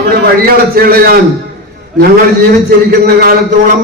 ഇവിടെ വഴിയടച്ചുകളയാൻ ഞങ്ങൾ ജീവിച്ചിരിക്കുന്ന കാലത്തോളം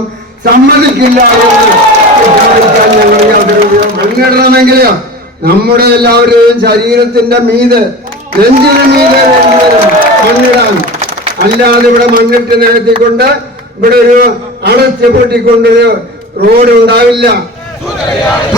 സമ്മതിക്കില്ല എന്ന് പ്രഖ്യാപിക്കാൻ ഞങ്ങൾ യാതൊരു മണ്ണിടണമെങ്കിൽ നമ്മുടെ എല്ലാവരുടെയും ശരീരത്തിന്റെ മീത് നെഞ്ചിന് മീതെ മണ്ണിടാൻ. അല്ലാതെ ഇവിടെ മണ്ണിട്ട് നികത്തിക്കൊണ്ട് ഇവിടെ ഒരു അടച്ചു പൊട്ടിക്കൊണ്ടൊരു റോഡ് ഉണ്ടാവില്ല.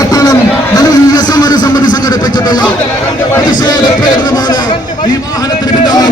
അത്തരം നല്ല സമര സമിതി സംഘടിപ്പിച്ചിട്ടുള്ള പ്രതിഷേധ പ്രകടനമാണ് ഈ വാഹനത്തിന് പിന്നാലെ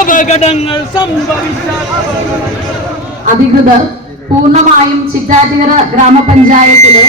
അപകടങ്ങൾ സംഭവിച്ച അധികൃതർ പൂർണ്ണമായും ചിറ്റാറ്റുകര ഗ്രാമപഞ്ചായത്തിലെ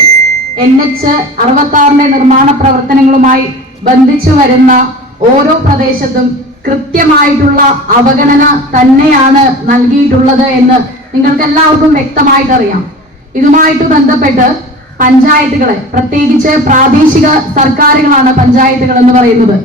NH-66 നിർമ്മാണ പ്രവർത്തനങ്ങളുമായി ബന്ധിച്ചു വരുന്ന ഓരോ പ്രദേശത്തും കൃത്യമായിട്ടുള്ള അവഗണന തന്നെയാണ് നൽകിയിട്ടുള്ളത് എന്ന് നിങ്ങൾക്ക് എല്ലാവർക്കും വ്യക്തമായിട്ട് അറിയാം. ഇതുമായിട്ട് ബന്ധപ്പെട്ട് പഞ്ചായത്തുകളെ, പ്രത്യേകിച്ച് പ്രാദേശിക സർക്കാരുകളാണ് പഞ്ചായത്തുകൾ എന്ന് പറയുന്നത്,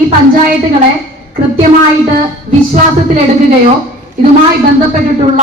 ഈ പഞ്ചായത്തുകളെ കൃത്യമായിട്ട് വിശ്വാസത്തിലെടുക്കുകയോ ഇതുമായി ബന്ധപ്പെട്ടിട്ടുള്ള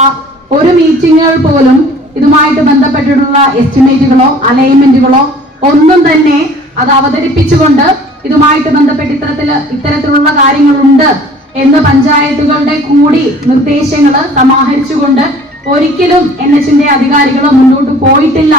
ഒരു മീറ്റിങ്ങുകൾ പോലും ഇതുമായിട്ട് ബന്ധപ്പെട്ടിട്ടുള്ള എസ്റ്റിമേറ്റുകളോ അലൈൻമെന്റുകളോ ഒന്നും തന്നെ അത് അവതരിപ്പിച്ചുകൊണ്ട് ഇതുമായിട്ട് ബന്ധപ്പെട്ട് ഇത്തരത്തിലുള്ള കാര്യങ്ങളുണ്ട് എന്ന് പഞ്ചായത്തുകളുടെ കൂടി നിർദ്ദേശങ്ങൾ സമാഹരിച്ചുകൊണ്ട് ഒരിക്കലും NHന്റെ അധികാരികൾ മുന്നോട്ട് പോയിട്ടില്ല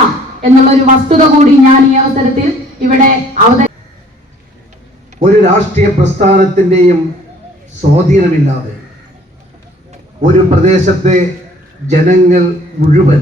എന്നുള്ള ഒരു വസ്തുത കൂടി ഞാൻ ഈ അവസരത്തിൽ ഇവിടെ ഒരു രാഷ്ട്രീയ പ്രസ്ഥാനത്തിന്റെയും സ്വാധീനമില്ലാതെ ഒരു പ്രദേശത്തെ ജനങ്ങൾ മുഴുവൻ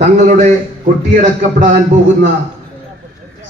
തങ്ങളുടെ കൊട്ടിയടക്കപ്പെടാൻ പോകുന്ന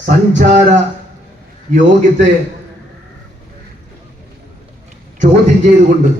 സഞ്ചാര യോഗ്യത്തെ ചോദ്യം ചെയ്തുകൊണ്ട്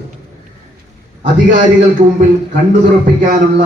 അധികാരികൾക്ക് മുമ്പിൽ കണ്ണു തുറപ്പിക്കാനുള്ള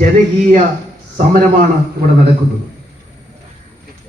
ജനകീയ സമരമാണ് ഇവിടെ നടക്കുന്നത്.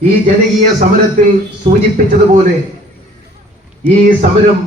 ഈ ജനകീയ സമരത്തിൽ സൂചിപ്പിച്ചതുപോലെ ഈ സമരം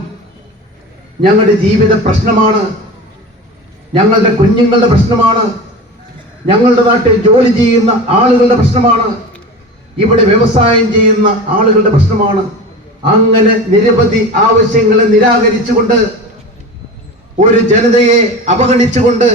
ഞങ്ങളുടെ ജീവിത പ്രശ്നമാണ്, ഞങ്ങളുടെ കുഞ്ഞുങ്ങളുടെ പ്രശ്നമാണ്, ഞങ്ങളുടെ നാട്ടിൽ ജോലി ചെയ്യുന്ന ആളുകളുടെ പ്രശ്നമാണ്, ഇവിടെ വ്യവസായം ചെയ്യുന്ന ആളുകളുടെ പ്രശ്നമാണ്. അങ്ങനെ നിരവധി ആവശ്യങ്ങളെ നിരാകരിച്ചുകൊണ്ട്, ഒരു ജനതയെ അവഗണിച്ചുകൊണ്ട്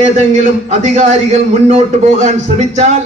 ഏതെങ്കിലും അധികാരികൾ മുന്നോട്ട് പോകാൻ ശ്രമിച്ചാൽ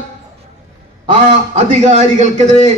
ആ അധികാരികൾക്കെതിരെ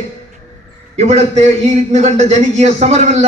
ഇവിടുത്തെ ഈ ഇന്ന് കണ്ട ജനകീയ സമരമല്ല,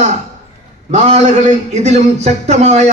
നാളുകളിൽ ഇതിലും ശക്തമായ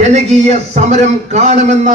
ജനകീയ സമരം കാണുമെന്ന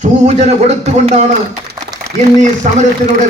സൂചന കൊടുത്തുകൊണ്ടാണ് ഇന്ന് ഈ സമരത്തിലൂടെ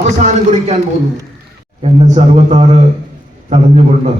അവസാനം കുറിക്കാൻ പോകുന്നത്. NH-66 തടഞ്ഞുകൊണ്ട്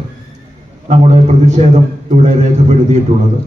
നമ്മുടെ പ്രതിഷേധം ഇവിടെ രേഖപ്പെടുത്തിയിട്ടുള്ളത്.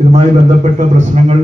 ഇതുമായി ബന്ധപ്പെട്ട പ്രശ്നങ്ങൾ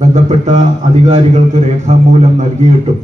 ബന്ധപ്പെട്ട അധികാരികൾക്ക് രേഖാമൂലം നൽകിയിട്ടും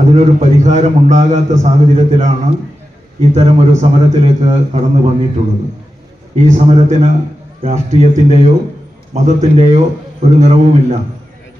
അതിനൊരു പരിഹാരം ഉണ്ടാകാത്ത സാഹചര്യത്തിലാണ് ഇത്തരം ഒരു സമരത്തിലേക്ക് കടന്നു വന്നിട്ടുള്ളത്. ഈ സമരത്തിന് രാഷ്ട്രീയത്തിൻ്റെയോ മതത്തിൻ്റെയോ ഒരു നിറവുമില്ല.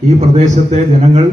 ഈ പ്രദേശത്തെ ജനങ്ങൾ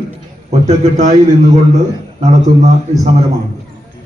ഒറ്റക്കെട്ടായി നിന്നുകൊണ്ട് നടത്തുന്ന ഈ സമരമാണ്.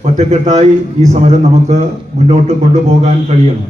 ഒറ്റക്കെട്ടായി ഈ സമരം നമുക്ക് മുന്നോട്ട് കൊണ്ടുപോകാൻ കഴിയണം.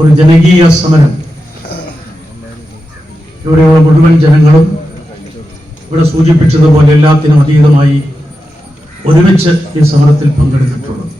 ഒരു ജനകീയ സമരം, ഇവിടെയുള്ള മുഴുവൻ ജനങ്ങളും ഇവിടെ സൂചിപ്പിച്ചതുപോലെ എല്ലാത്തിനും അതീതമായി ഒരുമിച്ച് ഈ സമരത്തിൽ പങ്കെടുത്തിട്ടുള്ളത്.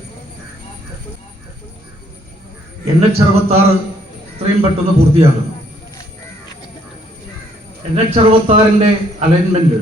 NH-66 എത്രയും പെട്ടെന്ന് പൂർത്തിയാകണം. NH-66 അലൈൻമെന്റ്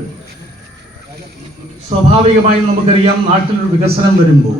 സ്വാഭാവികമായും നമുക്കറിയാം, നാട്ടിലൊരു വികസനം വരുമ്പോൾ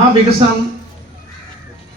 ആ വികസനം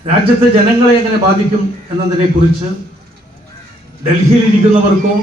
രാജ്യത്തെ ജനങ്ങളെ എങ്ങനെ ബാധിക്കും എന്നതിനെ കുറിച്ച് ഡൽഹിയിൽ ഇരിക്കുന്നവർക്കോ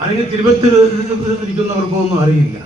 അല്ലെങ്കിൽ തിരുവനന്തപുരത്ത് ഇരിക്കുന്നവർക്കോ ഒന്നും അറിയില്ല.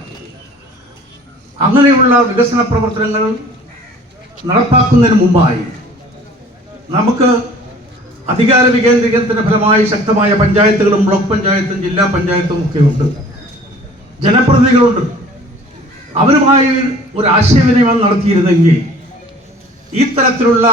അങ്ങനെയുള്ള വികസന പ്രവർത്തനങ്ങൾ നടപ്പാക്കുന്നതിന് മുമ്പായി നമുക്ക് അധികാര വികേന്ദ്രീകരണത്തിന്റെ ഫലമായി ശക്തമായ പഞ്ചായത്തുകളും ബ്ലോക്ക് പഞ്ചായത്തും ജില്ലാ പഞ്ചായത്തും ഒക്കെ ഉണ്ട്, ജനപ്രതിനിധികളുണ്ട്. അവരുമായി ഒരു ആശയവിനിമയം നടത്തിയിരുന്നെങ്കിൽ ഈ തരത്തിലുള്ള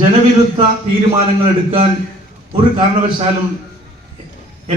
ജനവിരുദ്ധ തീരുമാനങ്ങൾ എടുക്കാൻ ഒരു കാരണവശാലും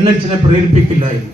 NHനെ പ്രേരിപ്പിക്കില്ലായിരുന്നു.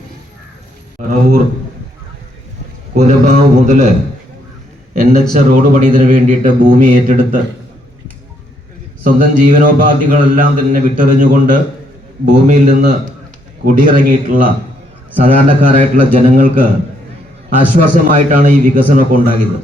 പറവൂർ കുരബാവ് മുതൽ NH റോഡ് പണിയതിനു വേണ്ടിയിട്ട് ഭൂമി ഏറ്റെടുത്ത് സ്വന്തം ജീവനോപാധികളെല്ലാം തന്നെ വിട്ടെറിഞ്ഞുകൊണ്ട് ഭൂമിയിൽ നിന്ന് കുടിയിറങ്ങിയിട്ടുള്ള സാധാരണക്കാരായിട്ടുള്ള ജനങ്ങൾക്ക് ആശ്വാസമായിട്ടാണ് ഈ വികസനമൊക്കെ ഉണ്ടാകിയത്.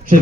പക്ഷെ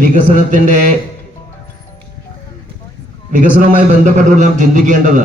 വികസനവുമായി ബന്ധപ്പെട്ടുകൊണ്ട് നാം ചിന്തിക്കേണ്ടത്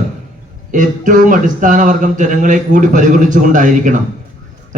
ഏറ്റവും അടിസ്ഥാന വർഗം ജനങ്ങളെ കൂടി പരിഗണിച്ചുകൊണ്ടായിരിക്കണം.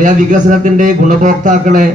ആ വികസനത്തിന്റെ ഗുണഭോക്താക്കളെ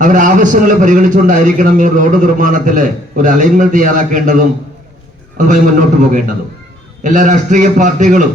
അവരുടെ ആവശ്യങ്ങളെ പരിഗണിച്ചുകൊണ്ടായിരിക്കണം ഈ റോഡ് നിർമ്മാണത്തിൽ ഒരു അലൈൻമെന്റ് തയ്യാറാക്കേണ്ടതും അതുമായി മുന്നോട്ട് പോകേണ്ടതും. എല്ലാ രാഷ്ട്രീയ പാർട്ടികളും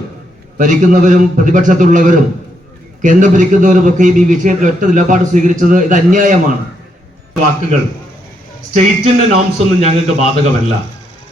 ഭരിക്കുന്നവരും പ്രതിപക്ഷത്തുള്ളവരും കേന്ദ്രം ഭരിക്കുന്നവരും ഒക്കെ ഈ വിഷയത്തിൽ ഒറ്റ നിലപാട് സ്വീകരിച്ചത് ഇത് അന്യായമാണ്. വാക്കുകൾ സ്റ്റേറ്റിന്റെ നോംസ് ഒന്നും ഞങ്ങൾക്ക് ബാധകമല്ല.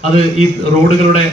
അത് ഈ റോഡുകളുടെ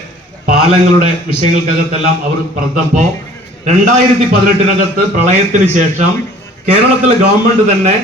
പാലങ്ങളുടെ വിഷയങ്ങൾക്കകത്തെല്ലാം അവർ പറഞ്ഞപ്പോൾ 2018 പ്രളയത്തിന് ശേഷം കേരളത്തിലെ ഗവൺമെന്റ് തന്നെ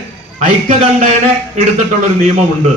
ഐക്യകണ്ഠേന എടുത്തിട്ടുള്ള ഒരു നിയമമുണ്ട്.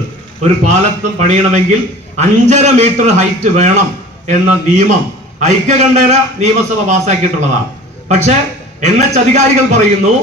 ഒരു പാലത്ത് പണിയണമെങ്കിൽ 5.5 മീറ്റർ ഹൈറ്റ് വേണം എന്ന നിയമം ഐക്യകണ്ഠേന നിയമസഭ പാസ്സാക്കിയിട്ടുള്ളതാണ്. പക്ഷെ NH അധികാരികൾ പറയുന്നു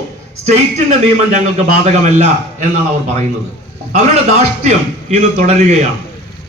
സ്റ്റേറ്റിന്റെ നിയമം ഞങ്ങൾക്ക് ബാധകമല്ല എന്നാണ് അവർ പറയുന്നത്. അവരുടെ ധാർഷ്ട്യം ഇന്ന് തുടരുകയാണ്.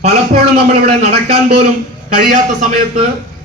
പലപ്പോഴും നമ്മളിവിടെ നടക്കാൻ പോലും കഴിയാത്ത സമയത്ത്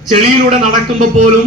ചെളിയിലൂടെ നടക്കുമ്പോൾ പോലും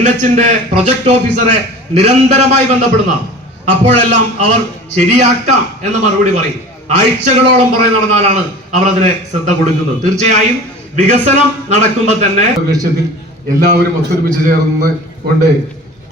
NHന്റെ പ്രൊജക്ട് ഓഫീസറെ നിരന്തരമായി ബന്ധപ്പെടുന്നതാണ്. അപ്പോഴെല്ലാം അവർ ശരിയാക്കാം എന്ന മറുപടി പറയും. ആഴ്ചകളോളം പുറകെ നടന്നാലാണ് അവർ അതിനെ ശ്രദ്ധ കൊടുക്കുന്നത്. തീർച്ചയായും വികസനം നടക്കുമ്പോൾ തന്നെ ലക്ഷ്യത്തിൽ എല്ലാവരും ഒത്തൊരുമിച്ച് ചേർന്ന് കൊണ്ട്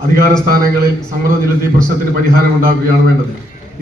അധികാര സ്ഥാനങ്ങളിൽ സമ്മർദ്ദം ചെലുത്തി പ്രശ്നത്തിന് പരിഹാരം ഉണ്ടാക്കുകയാണ് വേണ്ടത്.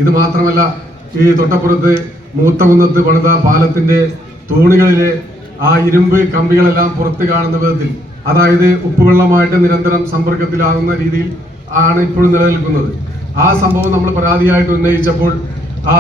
ഇത് മാത്രമല്ല, ഈ തൊട്ടപ്പുറത്ത് മൂത്തകുന്നത്ത് പണിത പാലത്തിന്റെ തൂണുകളിലെ ആ ഇരുമ്പ് കമ്പികളെല്ലാം പുറത്ത് കാണുന്ന വിധത്തിൽ, അതായത് ഉപ്പുവെള്ളമായിട്ട് നിരന്തരം സമ്പർക്കത്തിലാകുന്ന രീതിയിൽ ആണ് ഇപ്പോഴും നിലനിൽക്കുന്നത്. ആ സംഭവം നമ്മൾ പരാതിയായിട്ട് ഉന്നയിച്ചപ്പോൾ ആ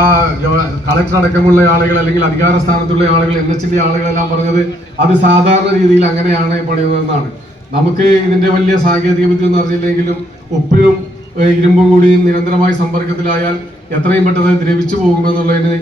കളക്ടർ അടക്കമുള്ള ആളുകൾ അല്ലെങ്കിൽ അധികാര സ്ഥാനത്തുള്ള ആളുകൾ NHന്റെ ആളുകളെല്ലാം പറഞ്ഞത് അത് സാധാരണ രീതിയിൽ അങ്ങനെയാണ് പണിയുന്നതെന്നാണ്. നമുക്ക് ഇതിന്റെ വലിയ സാങ്കേതിക വിദ്യ ഒന്നും അറിയില്ലെങ്കിലും ഉപ്പിലും ഇരുമ്പും കൂടി നിരന്തരമായി സമ്പർക്കത്തിലായാൽ എത്രയും പെട്ടെന്ന് ദ്രവിച്ചു പോകുമെന്നുള്ളതിന്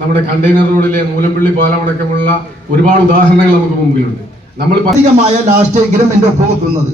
നമ്മുടെ കണ്ടെയ്നർ റോഡിലെ മൂലമ്പള്ളി പാലം അടക്കമുള്ള ഒരുപാട് ഉദാഹരണങ്ങൾ നമുക്ക് മുമ്പിലുണ്ട്. നമ്മൾ അധികമായ ലാസ്റ്റ് എഗ്രിമെന്റ് ഒപ്പുവെക്കുന്നത്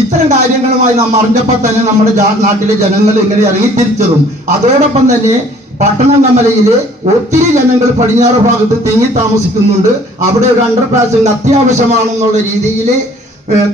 ഇത്തരം കാര്യങ്ങളുമായി നാം അറിഞ്ഞപ്പോൾ തന്നെ നമ്മുടെ നാട്ടിലെ ജനങ്ങൾ ഇങ്ങനെ ഇറങ്ങിത്തിരിച്ചതും, അതോടൊപ്പം തന്നെ പട്ടണം കമലയിലെ ഒത്തിരി ജനങ്ങൾ പടിഞ്ഞാറ് ഭാഗത്ത് തിങ്ങി താമസിക്കുന്നുണ്ട്. അവിടെ ഒരു അണ്ടർപാസിംഗ് അത്യാവശ്യമാണെന്നുള്ള രീതിയിൽ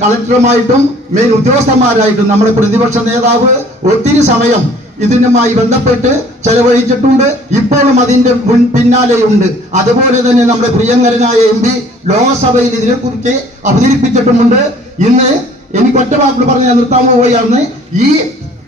കളക്ടറുമായിട്ടും മെയിൻ ഉദ്യോഗസ്ഥന്മാരായിട്ടും നമ്മുടെ പ്രതിപക്ഷ നേതാവ് ഒത്തിരി സമയം ഇതിനുമായി ബന്ധപ്പെട്ട് ചെലവഴിച്ചിട്ടുണ്ട്. ഇപ്പോഴും അതിന്റെ പിന്നാലെയുണ്ട്. അതുപോലെ തന്നെ നമ്മുടെ പ്രിയങ്കരനായ MP ലോക്സഭയിൽ ഇതിനെക്കുറിച്ച് അവതരിപ്പിച്ചിട്ടുമുണ്ട്. ഇന്ന് എനിക്ക് ഒറ്റ വാക്കുകൾ പറഞ്ഞ് നിർത്താൻ പോവുകയാണ്. ഈ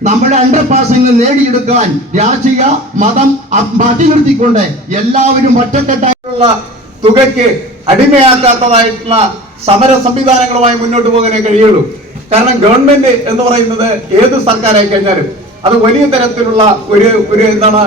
നമ്മുടെ അണ്ടർപാസിംഗ് നേടിയെടുക്കാൻ രാഷ്ട്രീയ മതം മാറ്റി നിർത്തിക്കൊണ്ട് എല്ലാവരും ഒറ്റക്കെട്ടായിട്ടുള്ള തുകയ്ക്ക് അടിമയാക്കാത്തതായിട്ടുള്ള സമര സംവിധാനങ്ങളുമായി മുന്നോട്ട് പോകാനേ കഴിയുള്ളൂ. കാരണം ഗവൺമെന്റ് എന്ന് പറയുന്നത് ഏത് സർക്കാരായി കഴിഞ്ഞാലും അത് വലിയ തരത്തിലുള്ള ഒരു എന്താണ്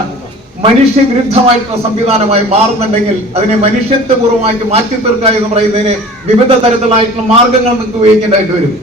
മനുഷ്യവിരുദ്ധമായിട്ടുള്ള സംവിധാനമായി മാറുന്നുണ്ടെങ്കിൽ അതിനെ മനുഷ്യത്വപൂർവ്വമായിട്ട് മാറ്റി തീർക്കുക എന്ന് പറയുന്നതിന് വിവിധ തരത്തിലായിട്ടുള്ള മാർഗങ്ങൾ നിങ്ങൾക്ക് ഉപയോഗിക്കേണ്ടതായിട്ട് വരും.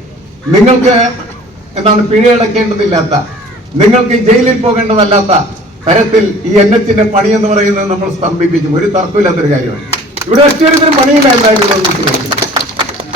നിങ്ങൾക്ക് എന്താണ് പിഴയടക്കേണ്ടതില്ലാത്ത, നിങ്ങൾക്ക് ജയിലിൽ പോകേണ്ടതല്ലാത്ത തരത്തിൽ ഈ NHന്റെ പണി എന്ന് പറയുന്നത് നമ്മൾ സ്തംഭിപ്പിക്കും. ഒരു തർക്കമില്ലാത്തൊരു കാര്യമാണ്. ഇവിടെ ഒറ്റൊരുത്തരും പണിയില്ല എന്തായാലും.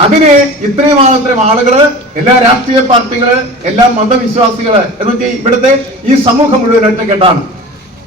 അതിന് ഇത്രയും ആളുകള്, എല്ലാ രാഷ്ട്രീയ പാർട്ടികള്, എല്ലാ മതവിശ്വാസികള് എന്ന് വെച്ചാൽ ഇവിടുത്തെ ഈ സമൂഹം മുഴുവൻ ഒറ്റക്കെട്ടാണ്.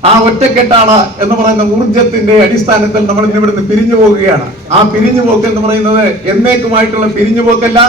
ആ ഒറ്റക്കെട്ടാണ് എന്ന് പറയുന്ന ഊർജത്തിന്റെ അടിസ്ഥാനത്തിൽ നമ്മൾ ഇവിടുന്ന് പിരിഞ്ഞു പോകുകയാണ്. ആ പിരിഞ്ഞുപോക്ക് എന്ന് പറയുന്നത് എന്നേക്കുമായിട്ടുള്ള പിരിഞ്ഞുപോക്കല്ല,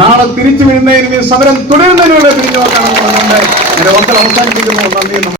നാളെ തിരിച്ചു വീഴുന്നതിന് സമരം തുടരുന്നതിലൂടെ പിരിഞ്ഞുപോക്കാണെന്ന് പറഞ്ഞുകൊണ്ട് എന്റെ വാക്കുകൾ അവസാനിപ്പിക്കുന്നു. നന്ദി.